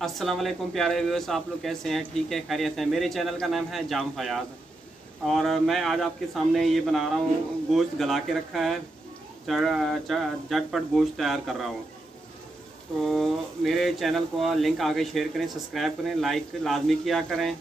अस्सलाम वालेकुम प्यारे व्यूअर्स, आप लोग कैसे हैं? ठीक है, खैरियत है। मेरे चैनल का नाम है जाम फयाज और मैं आज आपके सामने ये बना रहा हूँ। गोश्त गला के रखा है, झटपट गोश्त तैयार कर रहा हूँ। तो मेरे चैनल को लिंक आगे शेयर करें, सब्सक्राइब करें, लाइक लाजमी किया करें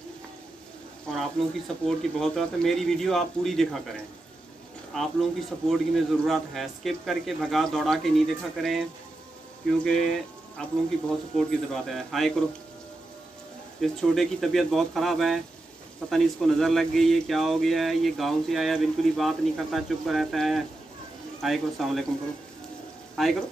और आप लोगों की सपोर्ट की बहुत ज़रूरत है। मेरी वीडियो आप पूरी देखा करें, आप लोगों की सपोर्ट की में ज़रूरत है। स्किप करके भगा दौड़ा के नहीं देखा करें क्योंकि आप लोगों की बहुत सपोर्ट की ज़रूरत है। हाय करो। इस छोटे की तबीयत बहुत ख़राब है, पता नहीं इसको नज़र लग गई है, क्या हो गया है। ये गांव से आया, बिल्कुल ही बात नहीं करता, चुप रहता है। हाय करो, अस्सलाम वालेकुम करो, हाय करो,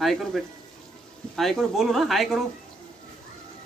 हाय करो बेटे, हाय करो, बोलो ना हाय करो।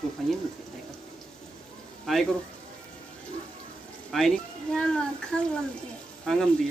तो खाइए ना, हाय करो। हाय नहीं खांगम दिए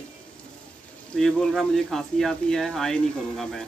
तो ये बोल रहा मुझे खांसी आती है, हाय नहीं करूँगा मैं।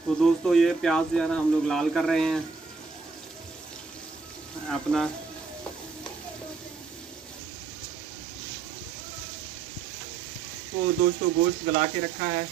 तो दोस्तों ये प्याज जो है ना हम लोग लाल कर रहे हैं अपना। तो दोस्तों गोश्त गला के रखा है।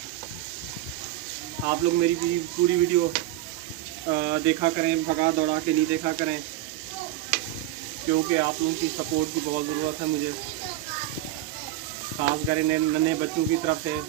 आप लोग मेरी पूरी वीडियो देखा करें, भगा दौड़ा के नहीं देखा करें क्योंकि आप लोगों की सपोर्ट की बहुत ज़रूरत है मुझे, खास कर नन्हे बच्चों की तरफ से।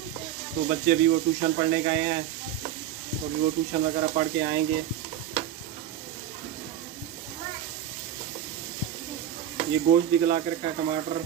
तो बच्चे भी वो ट्यूशन पढ़ने गए हैं, तो अभी वो ट्यूशन वगैरह पढ़ के आएंगे। ये गोश्त भी गला के रखा है, टमाटर,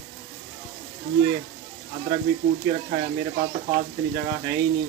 ये अदरक भी कूट के रखा है। मेरे पास तो खास इतनी जगह है ही नहीं,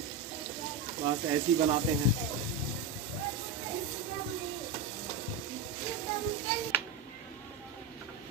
बस ऐसे ही बनाते हैं।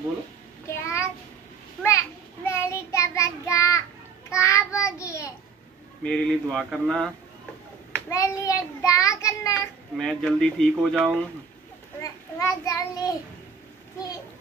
बोलो क्या? मेरी तबीयत खराब हो गई है। मेरे लिए दुआ करना, मेरे लिए दुआ करना। मैं जल्दी ठीक हो जाऊं। मैं जल्दी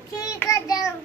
ठीक हो जाऊं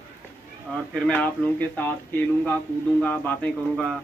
और फिर मैं आप लोगों के साथ खेलूंगा, कूदूंगा, बातें करूंगा।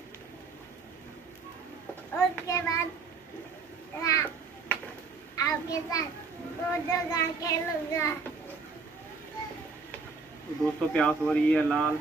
उसके बाद आपके साथ कूदूंगा, खेलूंगा। तो दोस्तों प्यास हो रही है लाल,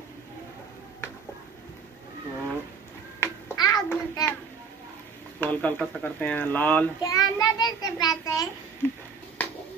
तो हल्का हल्का सा करते हैं लाल। क्या देते पैसे?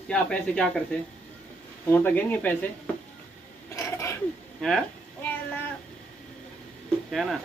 क्या पैसे क्या करते? फोन तक गिनेंगे पैसे हैं? क्या ना?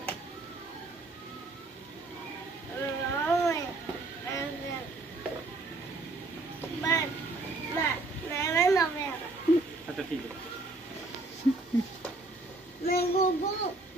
अच्छा ठीक है।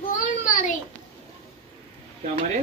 गोल मारे। क्या मारे?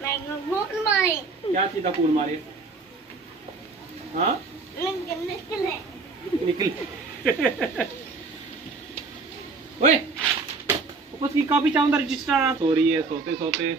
गोल मारे। क्या सीधा कूल मारे? हाँ निकले। ओए उसकी कॉपी चाहूँ रजिस्टर हो रही है, सोते सोते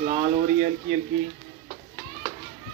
लाल हो रही है हल्की हल्की।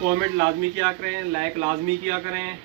कमेंट लाजमी किया करें, लाइक लाजमी किया करें।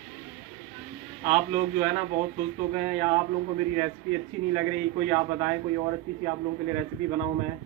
आप लोग जो है ना बहुत सुस्त हो गए हैं, या आप लोगों को मेरी रेसिपी अच्छी नहीं लग रही, कोई आप बताएं कोई और अच्छी सी आप लोगों के लिए रेसिपी बनाऊं मैं।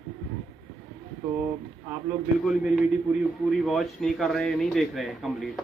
तो आप लोग बिल्कुल मेरी वीडियो पूरी वॉच नहीं कर रहे, नहीं देख रहे कंप्लीट।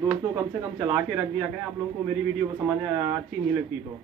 दोस्तों कम से कम चला के रख दिया करें, आप लोगों को मेरी वीडियो को समझ अच्छी नहीं लगती तो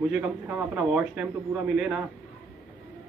मुझे कम से कम अपना वॉच टाइम तो पूरा मिले ना,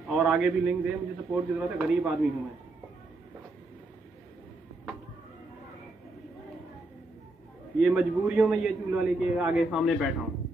और आगे भी लिंक दे, मुझे सपोर्ट की ज़रूरत है, गरीब आदमी हूँ मैं। ये मजबूरियों में ये चूल्हा लेके आगे सामने बैठा हूँ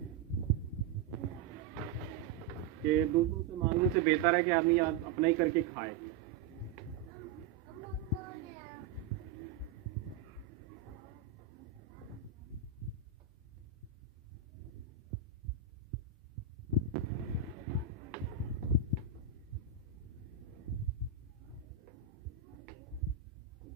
कि दूसरों से मांगने से बेहतर है कि आदमी अपना ही करके खाए।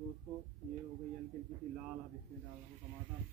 दोस्तों ये हो गई हल्की हल्की सी लाल। अब इसमें डाल रहा हूँ टमाटर,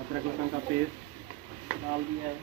अदरक लहसुन का पेस्ट डाल दिया है।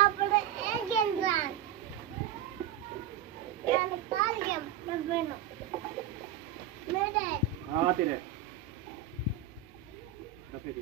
आपने एक इंसान क्या निकाल गया? मेरे हाँ तेरे सफेद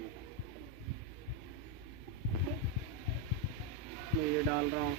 मैं ये डाल रहा हूँ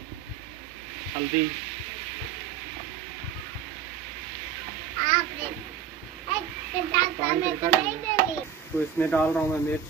हल्दी, आपने एक दांत में नहीं देनी। तो इसमें डाल रहा हूँ मैं मिर्च।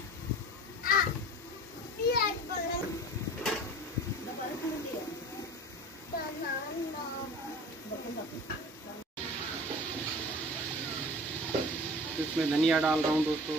इसमें धनिया डाल रहा हूँ दोस्तों।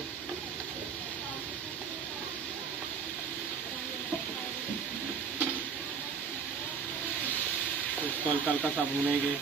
इसको हल्का हल्का सा भूनेंगे।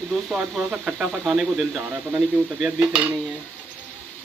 तो दोस्तों आज थोड़ा सा खट्टा सा खाने को दिल चाह रहा है, पता नहीं क्यों, तबीयत भी सही नहीं है।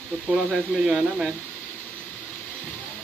तो थोड़ा सा इसमें जो है ना मैं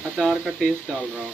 अचार का टेस्ट डाल रहा हूँ।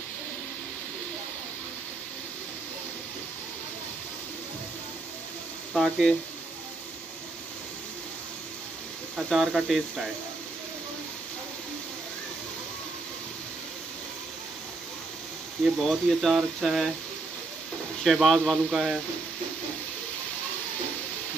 ताकि अचार का टेस्ट आए। ये बहुत ही अचार अच्छा है, शहबाज वालों का है।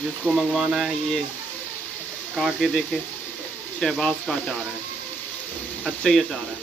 जिसको मंगवाना है ये खा के देखे, शहबाज का अचार है, अच्छा ही अचार है।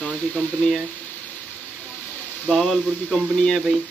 कहाँ की कंपनी है? बावलपुर की कंपनी है भाई।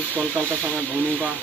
इसको हल्का हल्का सा मैं भूनूंगा।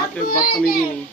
आके बदतमीजी नहीं।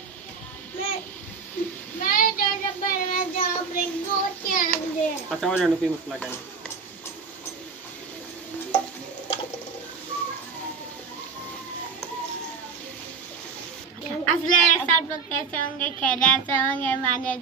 अच्छा हो जाने, कोई मसला क्या नहीं। सब लोग कैसे होंगे, खैरियत से होंगे। हमारे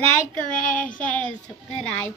लाइक कमेंट शेयर सब्सक्राइब।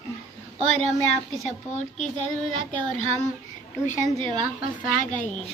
और हमें आपकी सपोर्ट की ज़रूरत है और हम ट्यूशन से वापस आ गए हैं।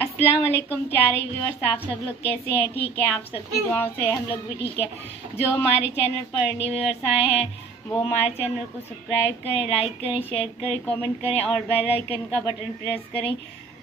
अस्सलाम वालेकुम प्यारे व्यूअर्स, आप सब लोग कैसे हैं? ठीक है, आप सबकी दुआओं से हम लोग भी ठीक है। जो हमारे चैनल पर न्यू व्यूअर्स आए हैं वो हमारे चैनल को सब्सक्राइब करें, लाइक करें, शेयर करें, कमेंट करें और बेल आइकन का बटन प्रेस करें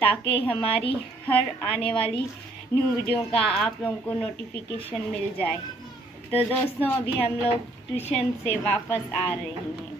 ताकि हमारी हर आने वाली न्यू वीडियो का आप लोगों को नोटिफिकेशन मिल जाए। तो दोस्तों अभी हम लोग ट्यूशन से वापस आ रहे हैं।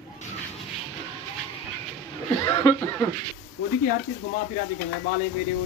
वो देखिए हर चीज घुमा फिरा दिखे मैं बालें मेरे और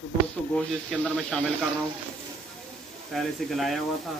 तो दोस्तों गोश्त इसके अंदर मैं शामिल कर रहा हूँ। पहले से गलाया हुआ था,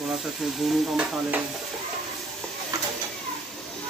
थोड़ा सा इसमें भूनूंगा मसाले में।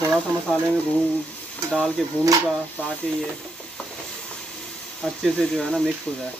थोड़ा सा मसाले में भून डाल के भूनूंगा ताकि ये अच्छे से जो है ना मिक्स हो जाए।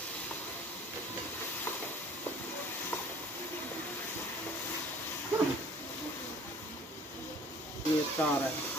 ये अच्छा आ रहा है।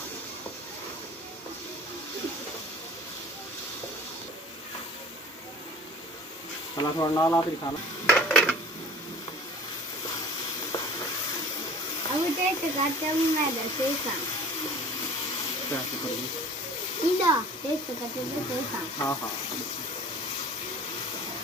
थोड़ा डाला फिर खाना। हाँ हाँ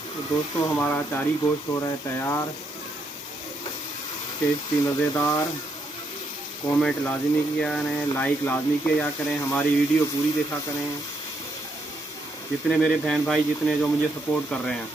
तो दोस्तों हमारा अचारी गोश्त हो रहा है तैयार, टेस्टी मज़ेदार। कमेंट लाजमी किया करें, लाइक लाजमी किया करें, हमारी वीडियो पूरी देखा करें। जितने मेरे बहन भाई जितने जो मुझे सपोर्ट कर रहे हैं,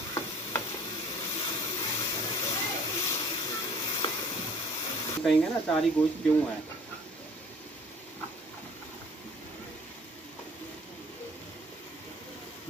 कहेंगे ना अचारी गोश्त क्यों है।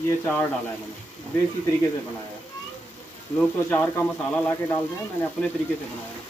ये अचार डाला है मैंने, देसी तरीके से बनाया है। लोग तो अचार का मसाला ला के डालते हैं, मैंने अपने तरीके से बनाया है।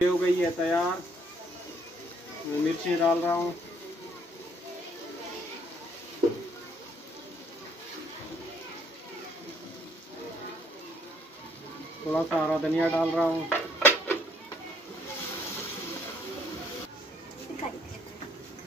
हो गई है तैयार। मैं मिर्चें डाल रहा हूँ, थोड़ा सा हरा धनिया डाल रहा हूँ।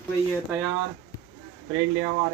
गई है तैयार, ब्रेड ले आओ।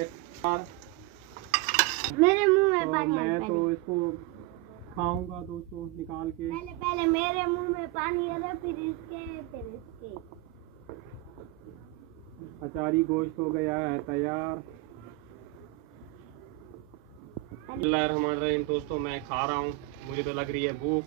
मेरे मुंह में तो पानी मैं आ तो रहा है। इसको खाऊंगा दोस्तों निकाल के। पहले मेरे मुंह में पानी आ रहा है, फिर इसके। अचारी गोश्त हो गया है तैयार। बिस्मिल्लाहिर्रहमानिर्रहीम। दोस्तों मैं खा रहा हूँ, मुझे तो लग रही है भूख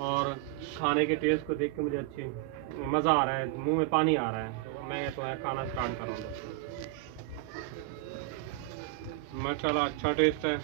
और खाने के टेस्ट को देख के मुझे अच्छी मज़ा आ रहा है, मुंह में पानी आ रहा है। तो मैं तो है खाना स्टार्ट कर रहा हूँ दोस्तों। माशाल्लाह अच्छा टेस्ट है।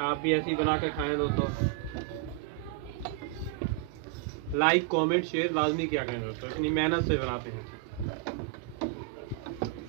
आप भी ऐसे ही बना के खाएं दोस्तों। लाइक कमेंट शेयर लाजमी किया करें दोस्तों, इतनी मेहनत से बनाते हैं।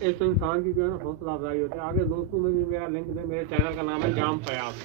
इस इंसान की जो है ना हौसला अफजाई होती है। आगे दोस्तों में भी मेरा लिंक दे, मेरे चैनल का नाम है जाम फयाज।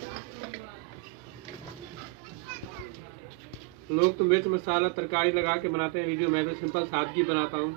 लोग तो मिर्च मसाला तरकारी लगा के बनाते हैं वीडियो, मैं तो सिंपल सादगी बनाता हूँ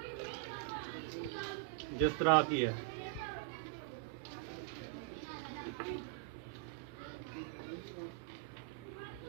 जिस तरह आती है।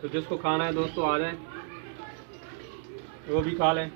तो जिसको खाना है दोस्तों आ जाएं, वो भी खा लें।